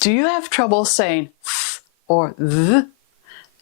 Do you have trouble saying th or th?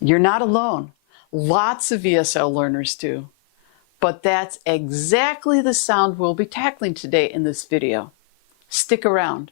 You're not alone. Lots of ESL learners do. But that's exactly the sound we'll be tackling today in this video. Stick around.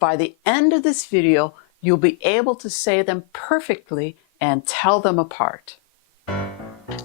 By the end of this video, you'll be able to say them perfectly and tell them apart.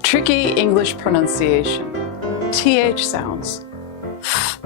Tricky English pronunciation. TH sounds. Th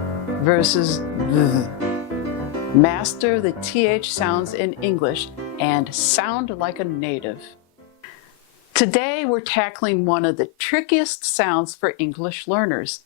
versus th. Master the TH sounds in English and sound like a native. Today we're tackling one of the trickiest sounds for English learners,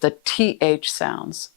the TH sounds.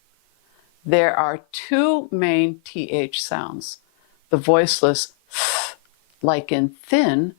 There are two main TH sounds, the voiceless th, like in thin,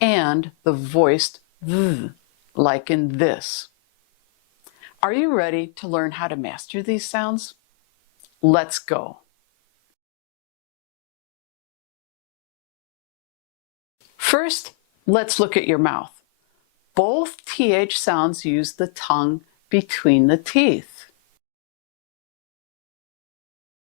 and the voiced th, like in this. Are you ready to learn how to master these sounds? Let's go. First, let's look at your mouth. Both TH sounds use the tongue between the teeth.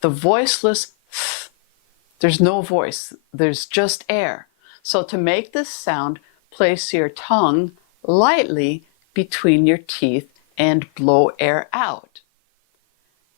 The voiceless th, there's no voice, there's just air. So to make this sound, place your tongue lightly between your teeth and blow air out.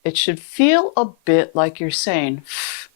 It should feel a bit like you're saying f,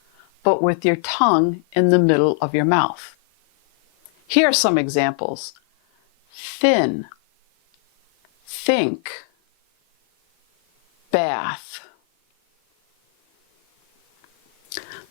but with your tongue in the middle of your mouth. Here are some examples. Thin, think, bath.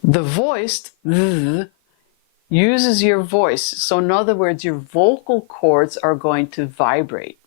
The voiced th uses your voice, so in other words, your vocal cords are going to vibrate.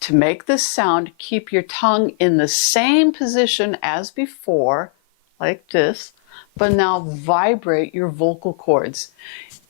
To make this sound, keep your tongue in the same position as before, like this, but now vibrate your vocal cords.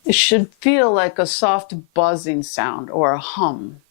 It should feel like a soft buzzing sound or a hum.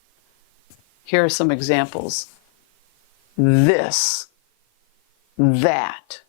Here are some examples. This, that,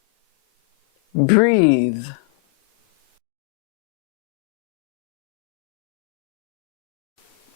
breathe.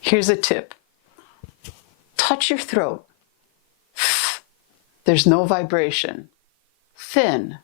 Here's a tip. Touch your throat. There's no vibration. Thin.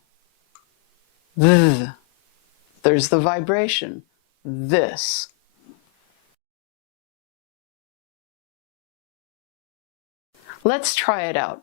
There's the vibration. This. Let's try it out.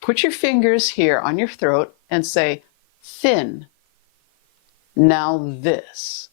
Put your fingers here on your throat and say thin. Now this.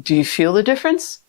Do you feel the difference?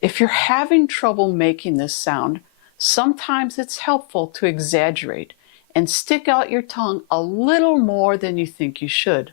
If you're having trouble making this sound, sometimes it's helpful to exaggerate and stick out your tongue a little more than you think you should.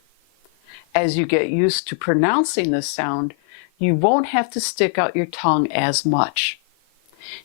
As you get used to pronouncing this sound, you won't have to stick out your tongue as much.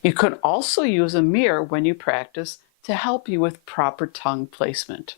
You can also use a mirror when you practice to help you with proper tongue placement.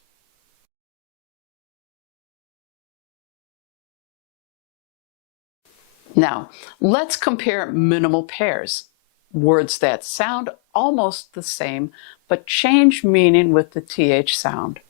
Now, let's compare minimal pairs, words that sound almost the same but change meaning with the TH sound.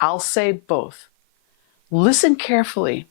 I'll say both. Listen carefully.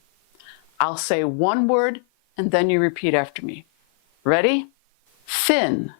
I'll say one word and then you repeat after me. Ready? Thin.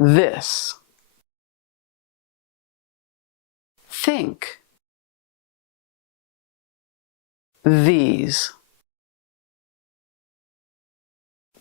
This. Think. These.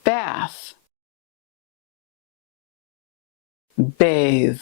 Bath. Bathe.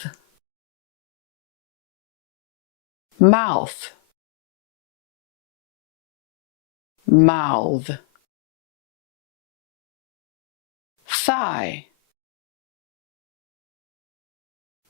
Mouth. Mouth. Thigh.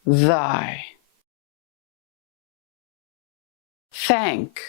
Thy. Thank.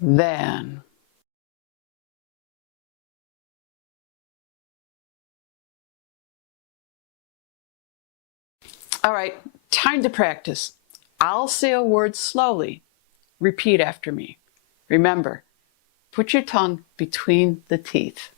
Then. All right, time to practice. I'll say a word slowly. Repeat after me. Remember, put your tongue between the teeth.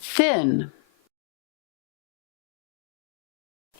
Thin.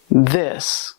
This.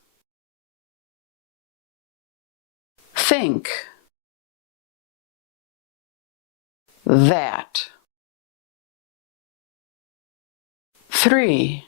Think. That. 3.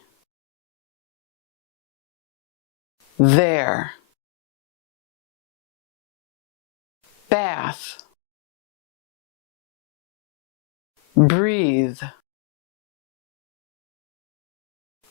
There. bath, breathe,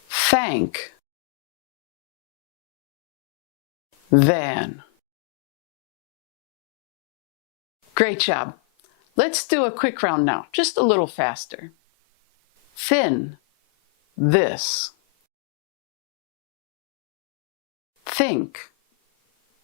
thank, than. Great job. Let's do a quick round now, just a little faster. Thin, this. Think,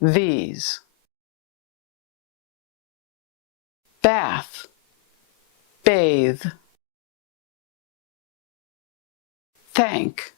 these. Bath, bathe. Thank,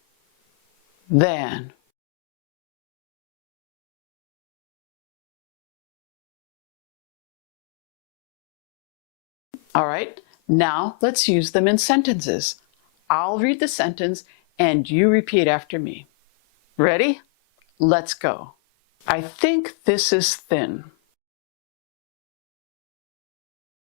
than. All right, now let's use them in sentences. I'll read the sentence and you repeat after me. Ready? Let's go. I think this is thin.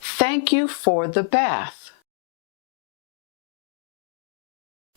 Thank you for the bath.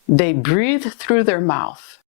They breathe through their mouth.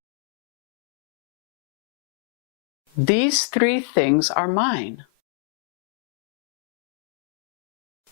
These three things are mine.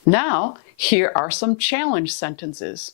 Now, here are some challenge sentences.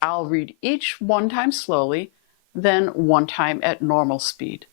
I'll read each one time slowly, then one time at normal speed.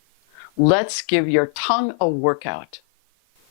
Let's give your tongue a workout.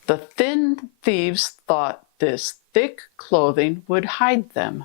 The thin thieves thought this thick clothing would hide them.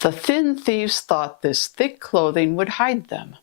The thin thieves thought this thick clothing would hide them.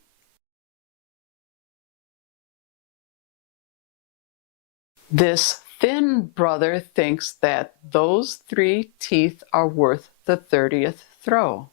This thin brother thinks that those 3 teeth are worth the 30th throw.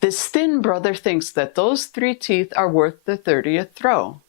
This thin brother thinks that those 3 teeth are worth the 30th throw.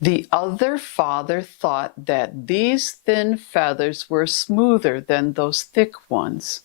The other father thought that these thin feathers were smoother than those thick ones.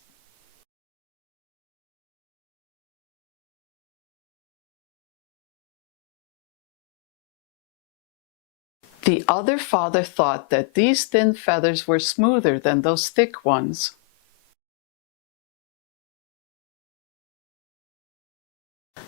The other father thought that these thin feathers were smoother than those thick ones.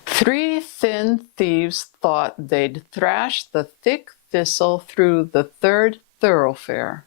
Three thin thieves thought they'd thrash the thick thistle through the 3rd thoroughfare.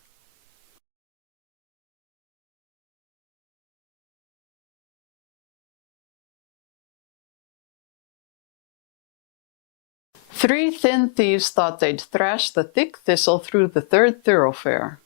Three thin thieves thought they'd thrash the thick thistle through the 3rd thoroughfare.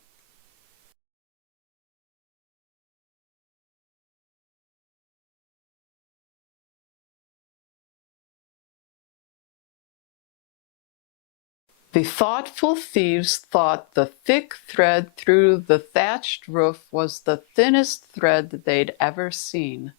The thoughtful thieves thought the thick thread through the thatched roof was the thinnest thread they'd ever seen.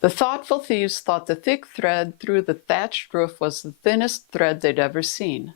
The thoughtful thieves thought the thick thread through the thatched roof was the thinnest thread they'd ever seen.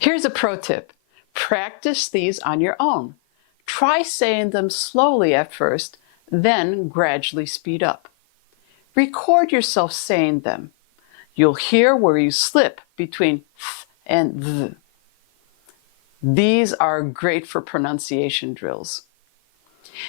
Here's a pro tip. Practice these on your own. Try saying them slowly at first, then gradually speed up. Record yourself saying them. You'll hear where you slip between th and th. These are great for pronunciation drills.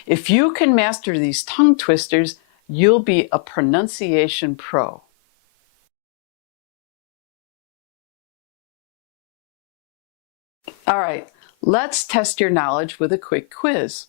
If you can master these tongue twisters, you'll be a pronunciation pro. All right, let's test your knowledge with a quick quiz.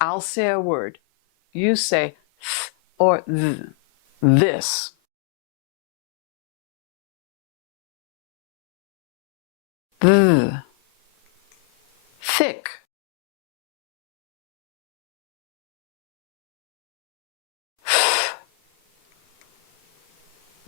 I'll say a word. You say th or th. This. Th. Thick.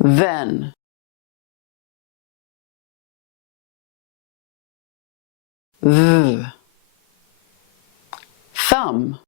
Then. Th. Thumb.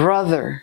brother,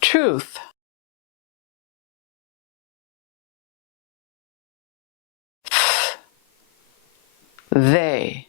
truth, they,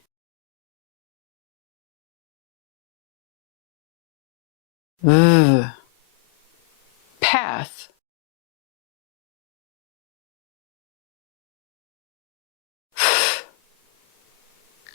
path,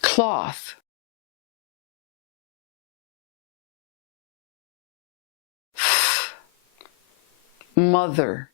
cloth, mother,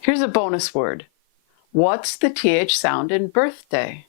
Here's a bonus word. What's the TH sound in birthday?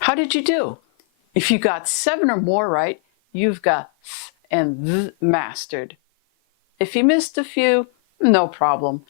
How did you do? If you got 7 or more right, you've got th and th mastered. If you missed a few, no problem.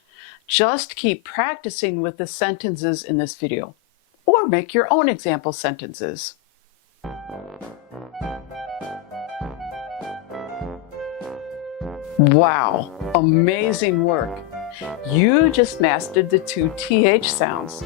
Just keep practicing with the sentences in this video, or make your own example sentences. Wow, amazing work. You just mastered the 2 TH sounds.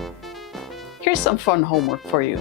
Here's some fun homework for you.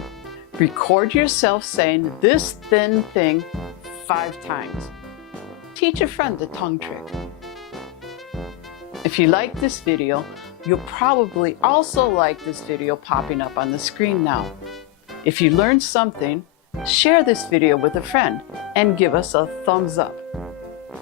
Record yourself saying this thin thing 5 times. Teach a friend the tongue trick. If you like this video, you'll probably also like this video popping up on the screen now. If you learned something, share this video with a friend and give us a thumbs up.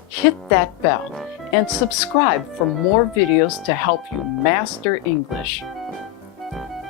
Hit that bell and subscribe for more videos to help you master English.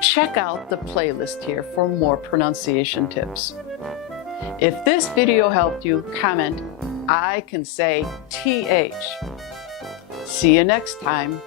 Check out the playlist here for more pronunciation tips. If this video helped you, comment, I can say TH. See you next time.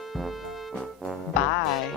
Bye.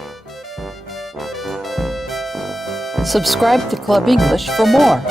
Subscribe to Club English for more.